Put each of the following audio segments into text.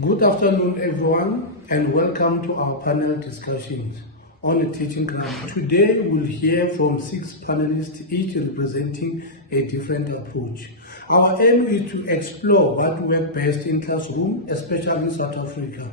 Good afternoon, everyone, and welcome to our panel discussions on teaching grammar. Today, we'll hear from 6 panelists, each representing a different approach. Our aim is to explore what works best in classroom, especially in South Africa.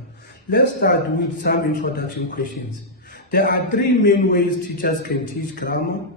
Let's start with some introduction questions. There are 3 main ways teachers can teach grammar: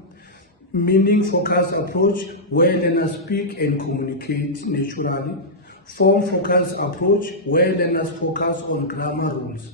meaning-focused approach, where learners speak and communicate naturally; form-focused approach, where learners focus on grammar rules;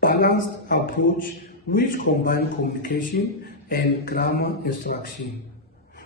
balanced approach, which combine communication and grammar instruction.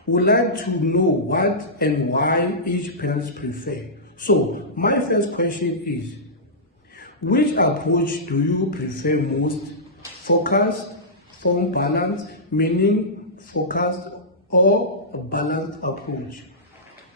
We'd like to know what and why each parent prefer. So, my first question is, which approach do you prefer most? Focused, form balanced, meaning focused, or a balanced approach?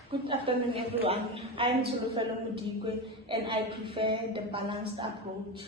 Good afternoon, everyone. I am Tulufelo Mudigwe, and I prefer the balanced approach.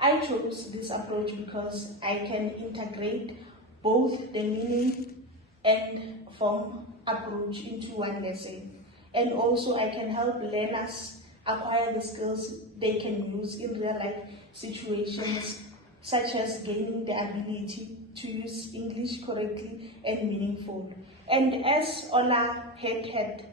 I chose this approach because I can integrate both the meaning and form approach into one lesson. And also I can help learners acquire the skills they can use in real life situations, such as gaining the ability to use English correctly and meaningful. And as Ola had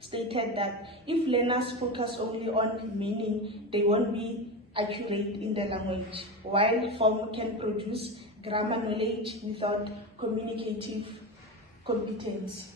stated that if learners focus only on meaning, they won't be accurate in the language, while form can produce grammar knowledge without communicative competence.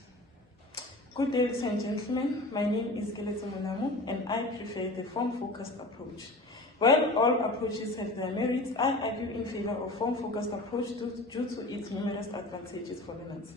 Good day, ladies and gentlemen. My name is Gelete Molamu, and I prefer the form-focused approach. While all approaches have their merits, I argue in favor of form-focused approach due to its numerous advantages for learners.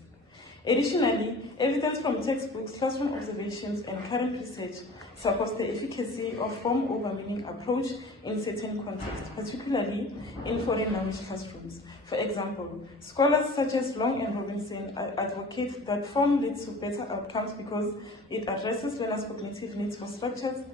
Additionally, evidence from textbooks, classroom observations, and current research supports the efficacy of form over meaning approach in certain contexts, particularly in foreign language classrooms. For example, scholars such as Long and Robinson advocate that form leads to better outcomes because it addresses learners' cognitive needs for structured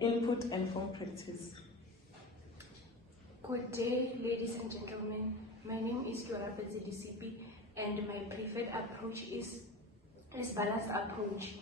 input and form practice. Good day, ladies and gentlemen. My name is Kiora Disipi, and my preferred approach is balanced approach.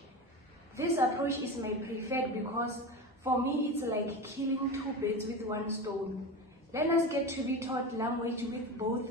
This approach is my preferred because for me it's like killing 2 birds with 1 stone. Learners get to be taught language with both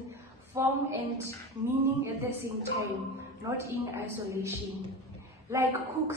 form and meaning at the same time, not in isolation. Like Cook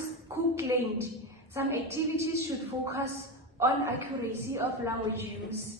claimed, some activities should focus on accuracy of language use,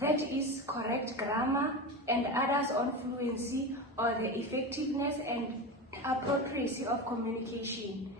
that is correct grammar, and others on fluency or the effectiveness and appropriacy of communication.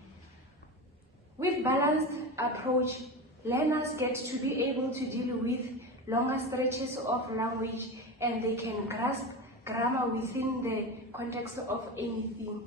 With balanced approach, learners get to be able to deal with longer stretches of language, and they can grasp grammar within the context of anything.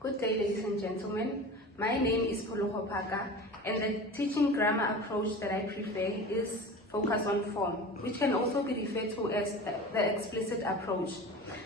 Good day, ladies and gentlemen. My name is Polo Paka, and the teaching grammar approach that I prefer is focus on form, which can also be referred to as the explicit approach.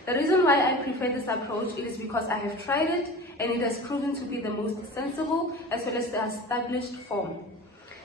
The reason why I prefer this approach is because I have tried it and it has proven to be the most sensible as well as the established form.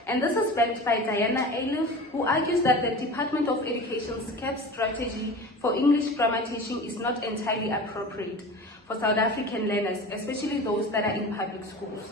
And this is backed by Diana Aliff, who argues that the Department of Education's CAP strategy for English grammar teaching is not entirely appropriate for South African learners, especially those that are in public schools,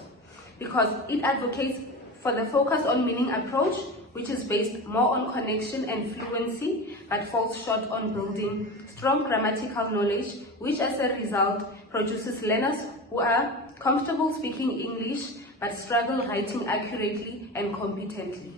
because it advocates for the focus on meaning approach, which is based more on connection and fluency, but falls short on building strong grammatical knowledge, which as a result produces learners who are comfortable speaking English, but struggle writing accurately and competently.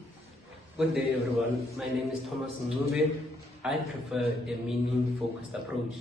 Good day, everyone. My name is Thomas Ngube. I prefer a meaning-focused approach.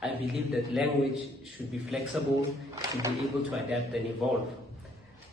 I believe that language should be flexible to be able to adapt and evolve.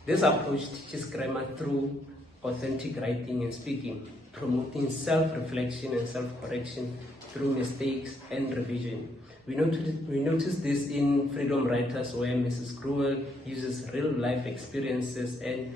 This approach teaches grammar through authentic writing and speaking, promoting self-reflection and self-correction through mistakes and revision. We notice this in Freedom Writers, where Mrs. Gruwell uses real-life experiences and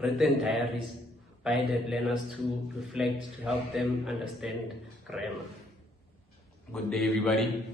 written diaries by the learners to reflect, to help them understand grammar. Good day, everybody.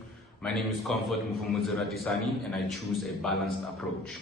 My name is Comfort Mufumuzera Tisani, and I choose a balanced approach.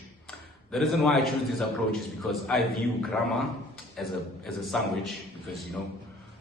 The reason why I choose this approach is because I view grammar as a sandwich, because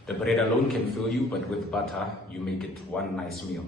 the bread alone can fill you, but with butter you make it one nice meal.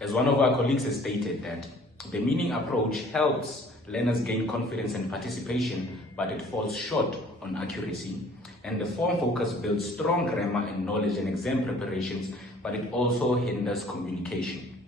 As one of our colleagues has stated, that the meaning approach helps learners gain confidence and participation, but it falls short on accuracy. And the form focus builds strong grammar and knowledge and exam preparations, but it also hinders communication.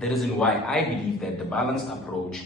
The reason why I believe that the balanced approach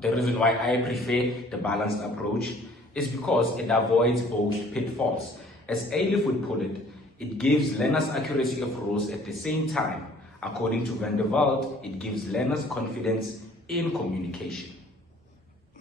the reason why I prefer the balanced approach is because it avoids both pitfalls. As Ailif would put it, it gives learners accuracy of rules at the same time. According to Van der Waalt, it gives learners confidence in communication.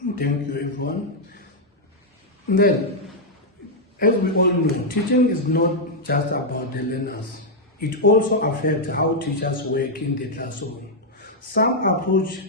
Thank you, everyone. Then, as we all know, teaching is not just about the learners. It also affects how teachers work in the classroom. Some approach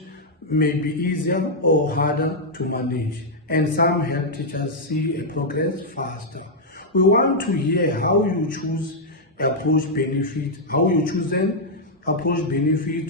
may be easier or harder to manage, and some help teachers see a progress faster. We want to hear how you choose approach benefit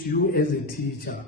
you as a teacher.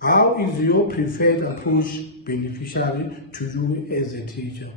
How is your preferred approach beneficial to you as a teacher?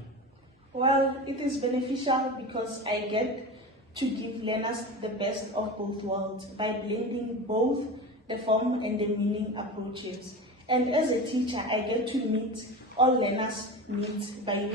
Well, it is beneficial because I get to give learners the best of both worlds by blending both the form and the meaning approaches. And as a teacher, I get to meet all learners' needs by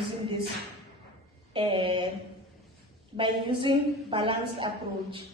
using balanced approach.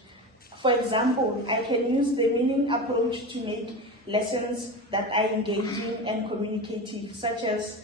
For example, I can use the meaning approach to make lessons that are engaging and communicative, such as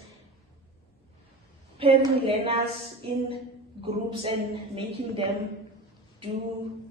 pairing learners in groups and making them do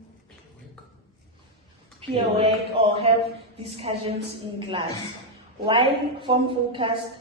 peer work or have discussions in class. While form-focused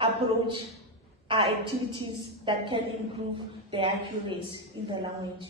approach are activities that can improve the accuracy in the language.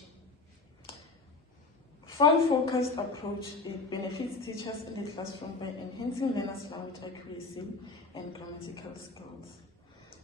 Form-focused approach, it benefits teachers in the classroom by enhancing learners' language accuracy and grammatical skills.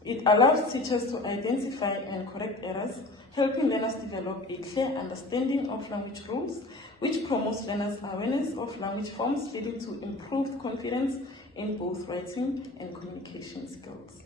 It allows teachers to identify and correct errors, helping learners develop a clear understanding of language rules, which promotes learners' awareness of language forms, leading to improved confidence in both writing and communication skills.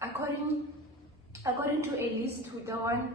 According to Elise Tudawan,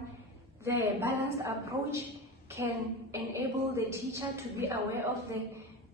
the balanced approach can enable the teacher to be aware of the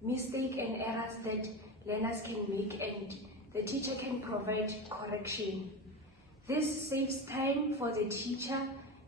mistakes and errors that learners can make, and the teacher can provide correction. This saves time for the teacher,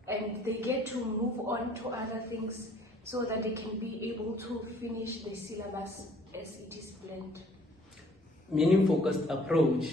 and they get to move on to other things so that they can be able to finish the syllabus as it is planned. Meaning-focused approach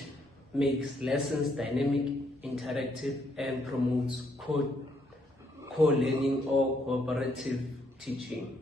makes lessons dynamic, interactive, and promotes co-learning or cooperative teaching.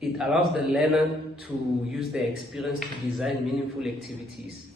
It allows the learner to use their experience to design meaningful activities.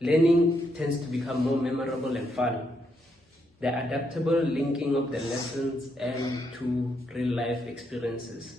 Learning tends to become more memorable and fun. The adaptable linking of the lessons and to real-life experiences,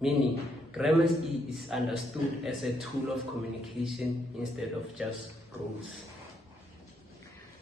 meaning grammar is understood as a tool of communication instead of just rules.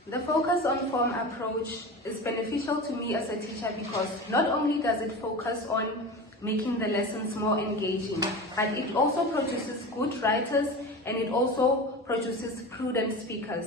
The focus on form approach is beneficial to me as a teacher because not only does it focus on making the lessons more engaging, but it also produces good writers and it also produces prudent speakers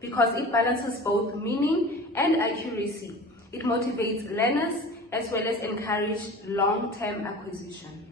because it balances both meaning and accuracy. It motivates learners as well as encourages long-term acquisition.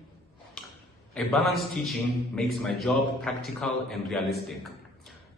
A balanced teaching makes my job practical and realistic.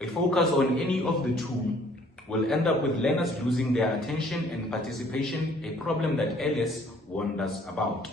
A focus on any of the two will end up with learners losing their attention and participation, a problem that Alice warned us about.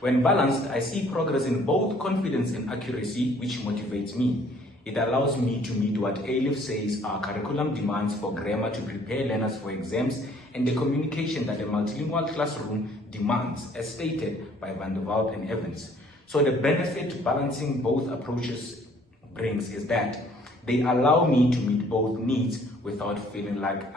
When balanced, I see progress in both confidence and accuracy, which motivates me. It allows me to meet what Alif says are curriculum demands for grammar to prepare learners for exams and the communication that a multilingual classroom demands, as stated by Van der Waalt and Evans. So the benefit balancing both approaches brings is that they allow me to meet both needs without feeling like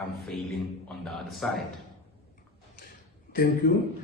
I'm failing on the other side. Thank you.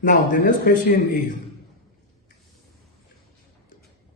Now, the next question is,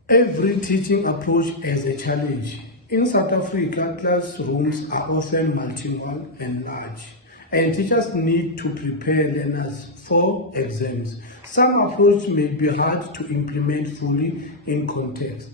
every teaching approach has a challenge. In South Africa, classrooms are often multilingual and large, and teachers need to prepare learners for exams. Some approaches may be hard to implement fully in context.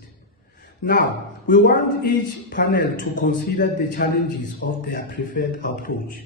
Now, we want each panel to consider the challenges of their preferred approach.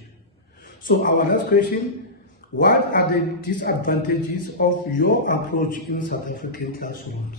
So our last question, what are the disadvantages of your approach in South African classrooms?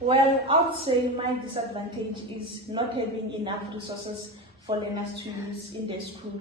Well, I would say my disadvantage is not having enough resources for learners to use in their school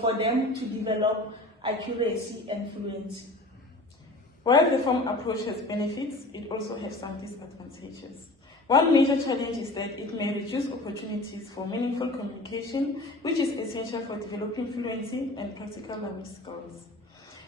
for them to develop accuracy and fluency. While the form approach has benefits, it also has some disadvantages. One major challenge is that it may reduce opportunities for meaningful communication, which is essential for developing fluency and practical language skills.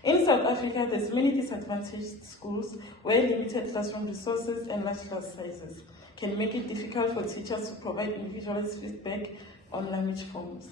In South Africa, there's many disadvantaged schools where limited classroom resources and large class sizes can make it difficult for teachers to provide individualized feedback on language forms.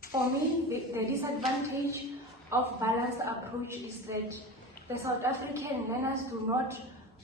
For me, the disadvantage of balanced approach is that the South African learners do not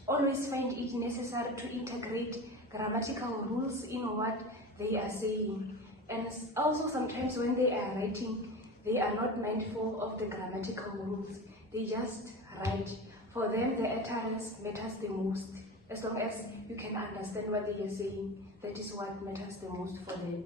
always find it necessary to integrate grammatical rules in what they are saying. And also sometimes when they are writing, they are not mindful of the grammatical rules. They just write. For them, the utterance matters the most. As long as you can understand what they are saying, that is what matters the most for them.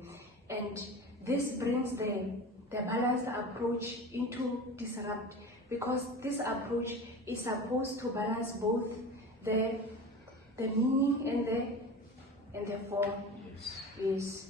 And this brings the balanced approach into disrupt, because this approach is supposed to balance both the meaning and the form. Yes.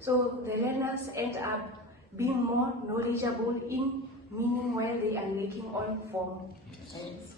So the learners end up being more knowledgeable in meaning while they are lacking on form. Yes.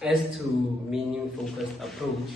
As to meaning-focused approach,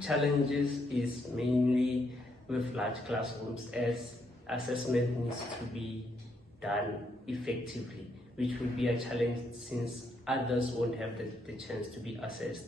challenges is mainly with large classrooms, as assessment needs to be done effectively, which will be a challenge since others won't have the chance to be assessed.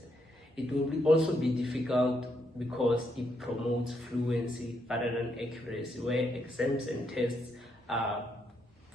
It will also be difficult because it promotes fluency rather than accuracy, where exams and tests are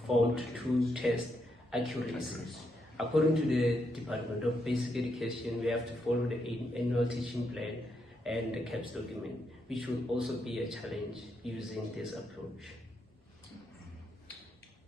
formed to test accuracies. According to the Department of Basic Education, we have to follow the annual teaching plan and the CAPS document, which will also be a challenge using this approach.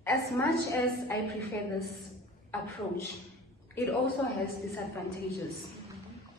As much as I prefer this approach, it also has disadvantages.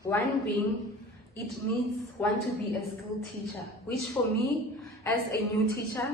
One being, it needs one to be a skilled teacher, which for me, as a new teacher,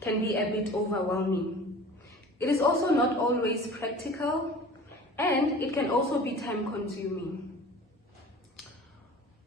can be a bit overwhelming. It is also not always practical, and it can also be time consuming.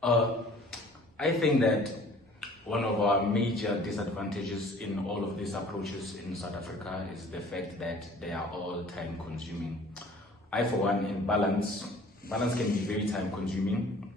I think that one of our major disadvantages in all of these approaches in South Africa is the fact that they are all time consuming. I, for one, in balance can be very time consuming.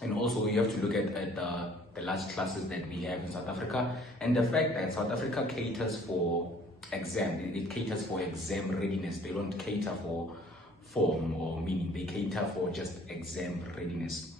And also you have to look at the large classes that we have in South Africa, and the fact that South Africa caters for exam. It caters for exam readiness. They don't cater for form or meaning. They cater for just exam readiness.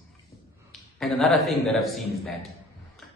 And another thing that I've seen is that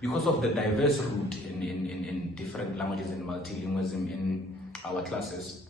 because of the diverse route in different languages and multilingualism in our classes,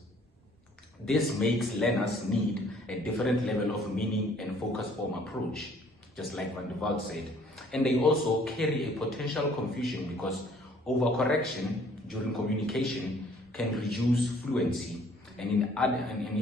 this makes learners need a different level of meaning and focus form approach, just like Van der Walt said. And they also carry a potential confusion because overcorrection during communication can reduce fluency, and in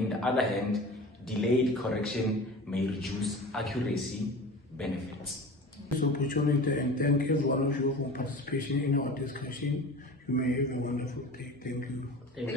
the other hand, delayed correction may reduce accuracy benefits. This opportunity, and thank everyone of you for participation in our discussion. You may have a wonderful day. Thank you. Thank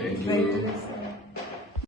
you.